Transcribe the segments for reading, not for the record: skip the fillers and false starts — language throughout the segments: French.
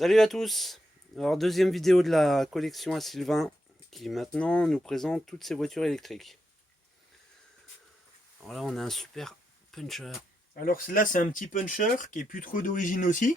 Salut à tous! Alors deuxième vidéo de la collection à Sylvain qui maintenant nous présente toutes ses voitures électriques. Alors là on a un super puncher. Alors là c'est un petit puncher qui est plus trop d'origine aussi.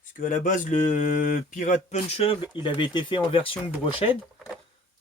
Parce qu'à la base le Pirate Puncher il avait été fait en version brochette.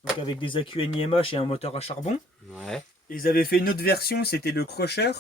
Donc avec des accus NIMH et un moteur à charbon. Ouais. Et ils avaient fait une autre version, c'était le Crusher.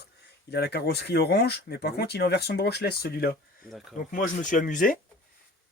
Il a la carrosserie orange, mais par Mhm. contre il est en version brushless celui-là. D'accord. Donc moi je me suis amusé.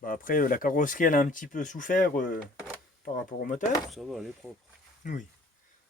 Après la carrosserie elle a un petit peu souffert par rapport au moteur. Ça va, elle est propre. Oui.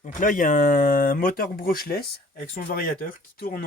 Donc là il y a un moteur brushless avec son variateur qui tourne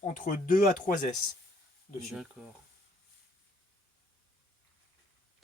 entre 2 à 3 S dessus. D'accord.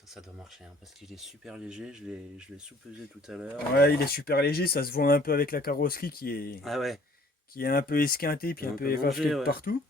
Ça doit marcher hein, parce qu'il est super léger, je l'ai sous-pesé tout à l'heure. Ouais, il est super léger, ça se voit un peu avec la carrosserie Ah ouais. qui est un peu esquintée puis un Un peu peu éraflée mangé, de ouais. partout.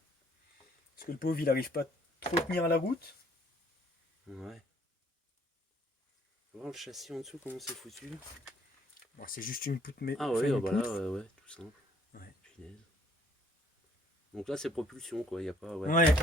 Parce que le pauvre il arrive pas trop tenir à la route. Ouais. Faut voir le châssis en dessous comment c'est foutu. Bon, c'est juste une poutre, Ah enfin, ouais, oh une bah là, poutre. ouais, tout simple. Ouais. Punaise. Donc là c'est propulsion quoi, y a pas. Ouais. Ouais.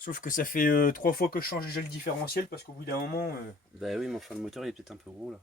Sauf que ça fait 3 fois que je change déjà le différentiel parce qu'au bout d'un moment, Bah oui, mais enfin le moteur il est peut-être un peu gros là.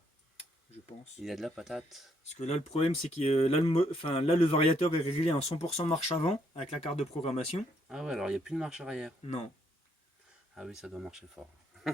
je pense. Il a de la patate. Parce que là le problème c'est que là, le variateur est réglé en 100% marche avant avec la carte de programmation. Ah ouais, alors il n'y a plus de marche arrière. Non. Ah oui, ça doit marcher fort.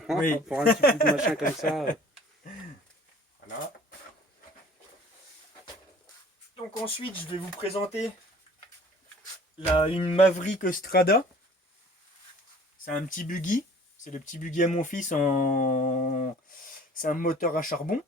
Oui. Pour un petit bout de machin comme ça. Voilà. Donc ensuite je vais vous présenter une Maverick Strada. C'est un petit buggy. C'est le petit buggy à mon fils en. C'est un moteur à charbon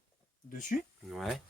dessus. Ouais,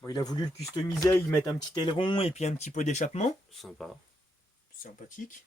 Bon, il a voulu le customiser, y mettre un petit aileron et puis un petit pot d'échappement. sympa. Sympathique.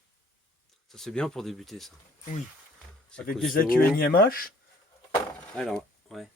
Ça c'est bien pour débuter ça. Oui. C'est Avec des costaud. accus NIMH. Alors, ouais.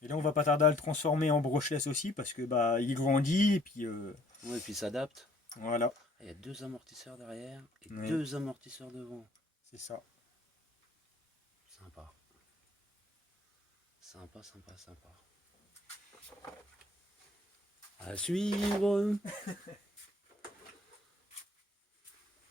Et là on va pas tarder à le transformer en brushless aussi parce que bah il grandit et puis Ouais, et puis il s'adapte. voilà. Ah, il y a deux amortisseurs derrière et Oui. deux amortisseurs devant. C'est ça. Sympa. Sympa, sympa, sympa. À suivre.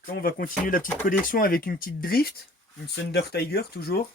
Là on va continuer la petite collection avec une petite drift. Une Thunder Tiger toujours.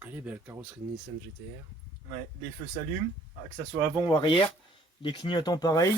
Allez, belle carrosserie de Nissan GTR. Ouais, les feux s'allument, que ça soit avant ou arrière. Les clignotants pareil.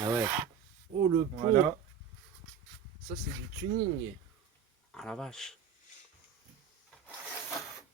Ah ouais. Oh le pot. Voilà. Ça c'est du tuning. Ah la vache.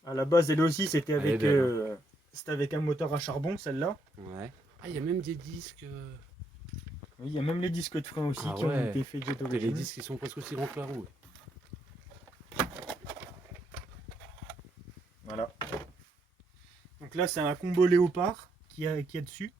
À la base, elle aussi, Elle est belle, hein. c'était avec un moteur à charbon, celle-là. Ouais. Ah, il y a même des disques. Oui, il y a même les disques de frein aussi Ah qui ont ouais. été faits Les d'origine. disques qui sont presque aussi grands que la roue. Voilà. Donc là, c'est un combo léopard qui a dessus.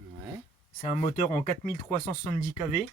Ouais. C'est un moteur en 4370 kV.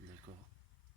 D'accord.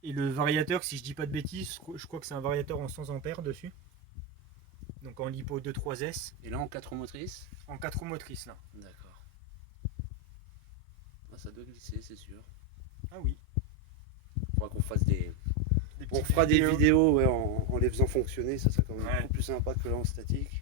Et le variateur, si je dis pas de bêtises, je crois que c'est un variateur en 100 ampères dessus. Donc en lipo 2.3S. Et là en 4 motrices. En 4 roues motrices là. D'accord. Ah, ça doit glisser, c'est sûr. Ah oui. Faudra qu'on fasse des. Des On petites fera des vidéos ouais, en les faisant fonctionner, ça sera quand même Ouais. beaucoup plus sympa que là en statique.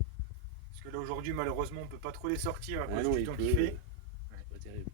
Parce que là aujourd'hui, malheureusement, on peut pas trop les sortir à Ah cause non, du il temps pleut, qu'il fait. c'est pas terrible.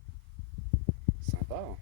Sympa. Hein.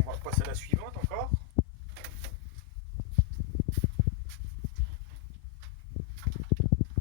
On va repasser à la suivante encore.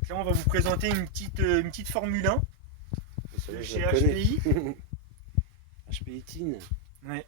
Là, on va vous présenter une petite Formule 1 Celle-là, de je chez la connais. HPI. HPI Teen. Ouais.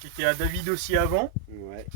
Qui était à David aussi avant. Ouais.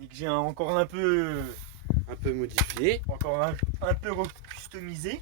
Et que j'ai encore un peu. Un peu modifié. Encore un peu customisé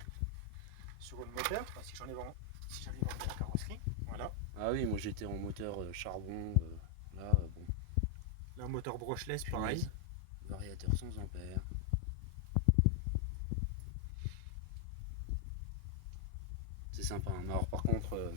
sur le moteur. Enfin, si j'arrive à enlever la carrosserie. Voilà. Ah oui, moi j'étais en moteur charbon. Là, bon. Là, moteur brushless, Punaise. pareil. Variateur 100 ampères. C'est sympa. Hein. Mais alors par contre,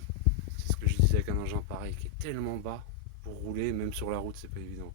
c'est ce que je disais avec un engin pareil qui est tellement bas pour rouler, même sur la route, c'est pas évident.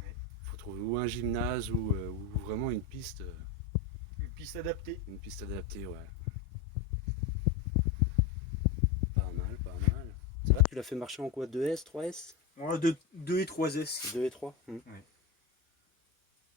Ouais. Faut trouver ou un gymnase ou vraiment une piste. Une piste adaptée. Une piste adaptée, ouais. Pas mal, pas mal. Ça va, tu l'as fait marcher en quoi? 2S, 3S? Voilà, 2 et 3S. 2 et 3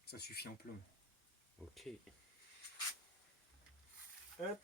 Ça suffit amplement. Ok. Hop.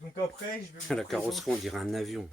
Donc après, je vais vous La carrosserie, on dirait un avion.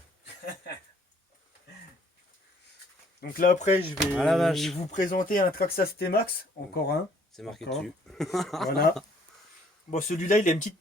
Donc là après je Ah la vais vache. vous présenter un Traxxas T-Max, encore un. C'est marqué D'accord. dessus. Voilà. Bon, celui-là il a une petite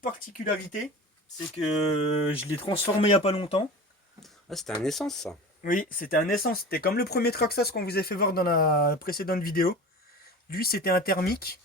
particularité, c'est que je l'ai transformé il n'y a pas longtemps. Ah, c'était un essence ça. Oui, c'était un essence, c'était comme le premier Traxxas qu'on vous a fait voir dans la précédente vidéo. Lui c'était un thermique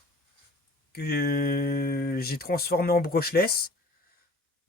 que j'ai transformé en brushless.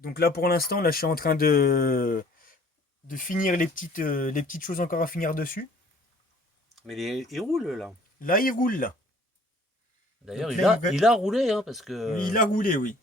Donc là pour l'instant là je suis en train de finir les petites choses encore à finir dessus. Mais il roule là. Là il roule là. D'ailleurs, Donc là il a roulé, hein, parce il que. a roulé, oui.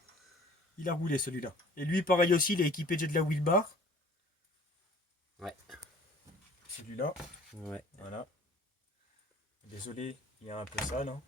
Il a roulé celui-là. Et lui pareil aussi, il est équipé de la wheel bar. Ouais. Celui-là, Ouais. voilà. Désolé, il y a un peu sale. Hein.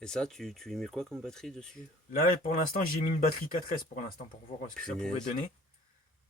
Et ça, tu y mets quoi comme batterie dessus? Là pour l'instant j'ai mis une batterie 4S pour l'instant pour voir ce que ça Punaise. pouvait donner.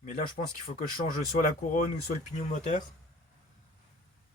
Mais là je pense qu'il faut que je change soit la couronne ou soit le pignon moteur.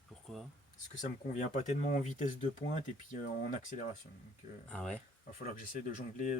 Pourquoi? Parce que ça me convient pas tellement en vitesse de pointe et puis en accélération. Donc Ah ouais? va falloir que j'essaie de jongler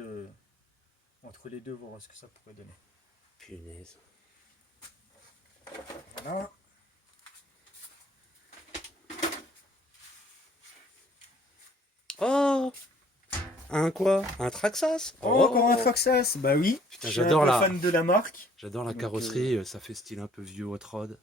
entre les deux, voir ce que ça pourrait donner. Punaise. Voilà. Oh! Un quoi? Un Traxxas? Oh, encore un Traxxas. Bah oui. Putain, Je suis un j'adore peu la. fan de la marque. J'adore la Donc, carrosserie, ça fait style un peu vieux hot rod.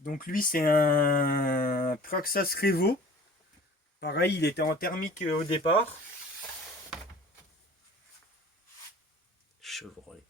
Donc lui c'est un Traxxas Revo. Pareil, il était en thermique au départ. Chevrolet.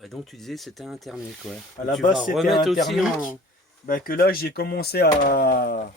Ouais, donc tu disais c'était un thermique, ouais. À Et la tu base vas c'était remettre un aussi thermique. Bah, que là j'ai commencé à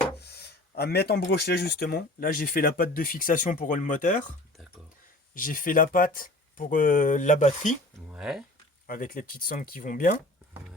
mettre en brochet justement. Là j'ai fait la patte de fixation pour le moteur. D'accord. J'ai fait la patte pour la batterie. Ouais. Avec les petites sangles qui vont bien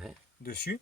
Ouais. dessus.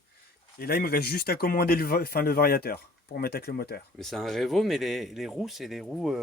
Et là il me reste juste à commander le variateur pour mettre avec le moteur. Mais c'est un Revo, mais les roues, c'est les roues.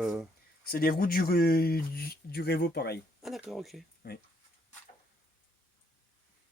C'est les roues du Revo pareil. Ah d'accord, ok. Oui.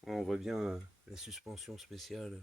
Ouais, on voit bien la suspension spéciale.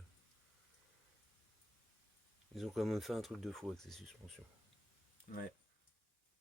Ils ont quand même fait un truc de fou avec ces suspensions. Ouais.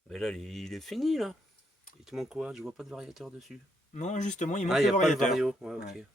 Mais là, il est fini là. Il te manque quoi? Je vois pas de variateur dessus. Non, justement, il Ah, manque il le n'y a pas le variateur. vario. Ouais, ok. Ouais.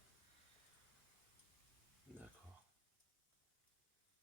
D'accord.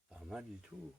Pas mal du tout.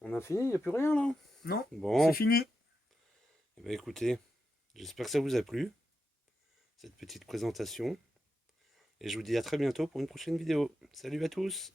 On a fini, il n'y a plus rien là. Non, Bon. c'est fini. Eh ben, écoutez, j'espère que ça vous a plu, cette petite présentation. Et je vous dis à très bientôt pour une prochaine vidéo. Salut à tous!